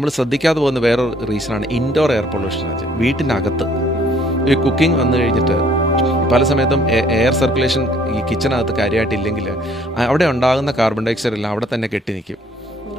നമ്മൾ ശ്രദ്ധിക്കാതെ പോകുന്ന വേറൊരു റീസണാണ് ഇൻഡോർ എയർ പൊല്യൂഷൻ. വീട്ടിനകത്ത് ഈ കുക്കിംഗ് വന്നു കഴിഞ്ഞിട്ട് പല സമയത്തും എയർ സർക്കുലേഷൻ ഈ കിച്ചണകത്ത് കാര്യമായിട്ടില്ലെങ്കിൽ അവിടെ ഉണ്ടാകുന്ന കാർബൺ ഡയോക്സൈഡ് എല്ലാം അവിടെ തന്നെ കെട്ടി നിൽക്കും.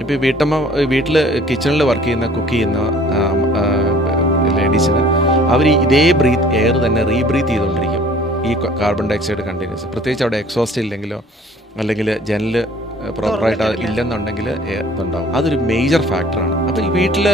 ഇപ്പോൾ വീട്ടിൽ കിച്ചണിൽ വർക്ക് ചെയ്യുന്ന കുക്ക് ചെയ്യുന്ന ലേഡീസിന് അവർ ഇതേ എയർ തന്നെ റീബ്രീത്ത് ചെയ്തുകൊണ്ടിരിക്കും ഈ കാർബൺ ഡയോക്സൈഡ് കണ്ടിന്യൂസ്. പ്രത്യേകിച്ച് അവിടെ എക്സോസ്റ്റ് ഇല്ലെങ്കിലോ അല്ലെങ്കിൽ ജനൽ പ്രോപ്പറായിട്ട് ഇല്ലെന്നുണ്ടെങ്കിൽ ഇതുണ്ടാവും. അതൊരു മേജർ ഫാക്ടറാണ്. അപ്പോൾ ഈ വീട്ടിൽ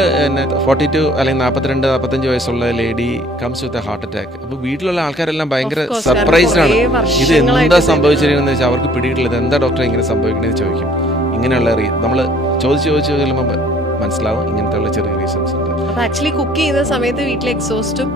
42 അല്ലെങ്കിൽ 42-45 വയസ്സുള്ള lady comes with a heart attack. അപ്പോൾ വീട്ടിലുള്ള ആൾക്കാരെല്ലാം ഭയങ്കര സർപ്രൈസ്ഡ് ആണ്. ഇത് എന്താ സംഭവിച്ചിരിക്കുന്നത് വെച്ചാൽ അവർക്ക് പിടിയിട്ടില്ല. ഇത് എന്താ ഡോക്ടറെ ഇങ്ങനെ സംഭവിക്കണമെന്ന് ചോദിക്കും. ഇങ്ങനെയുള്ള നമ്മൾ ചോദിച്ചു ചെല്ലുമ്പോൾ മനസ്സിലാവും ഇങ്ങനത്തെ ചെറിയ റീസൺസ് ഉണ്ട്. ആക്ച്വലി കുക്ക് ചെയ്യുന്ന സമയത്ത് വീട്ടിലെ എക്സോസ്റ്റും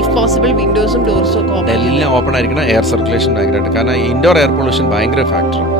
ഇഫ് പോസിബിൾ വിൻഡോസും ഡോർസും ഒക്കെ എല്ലാം ഓപ്പൺ ആയിരിക്കണം. എയർ സർക്കുലേഷൻ ഭയങ്കരമായിട്ട്, കാരണം ഇൻഡോർ എയർ പൊല്യൂഷൻ ഭയങ്കര ഫാക്ടറാണ്.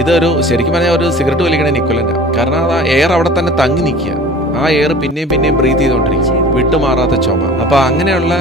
ഇതൊരു ശരിക്കും പറഞ്ഞാൽ ഒരു സിഗരറ്റ് വലിക്കണ ഇക്വലൻ്റാണ്. കാരണം അത് ആ എയർ അവിടെ തന്നെ തങ്ങി നിൽക്കുക. ആ എയർ പിന്നെയും ബ്രീത്ത് ചെയ്തുകൊണ്ടിരിക്കും, വിട്ടുമാറാത്ത ചുമ. അപ്പോൾ അങ്ങനെയുള്ള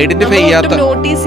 ഐഡന്റിഫൈ ചെയ്യാത്ത നോട്ടീസ്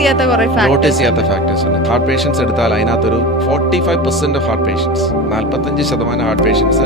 ചെയ്യാത്ത ഫാക്ടേഴ്സ് ഉണ്ട്. ഹാർട്ട് പേഷ്യൻസ് എടുത്താൽ അതിനകത്തൊരു 45% of heart patients, 45% heart patients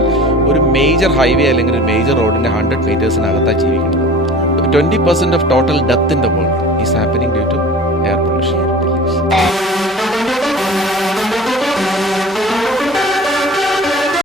ഒരു മേജർ ഹൈവേ അല്ലെങ്കിൽ ഒരു മേജർ റോഡിന്റെ 100 മീറ്റേഴ്സിനകത്താണ് ജീവിക്കുന്നത്. 20% of total death in the world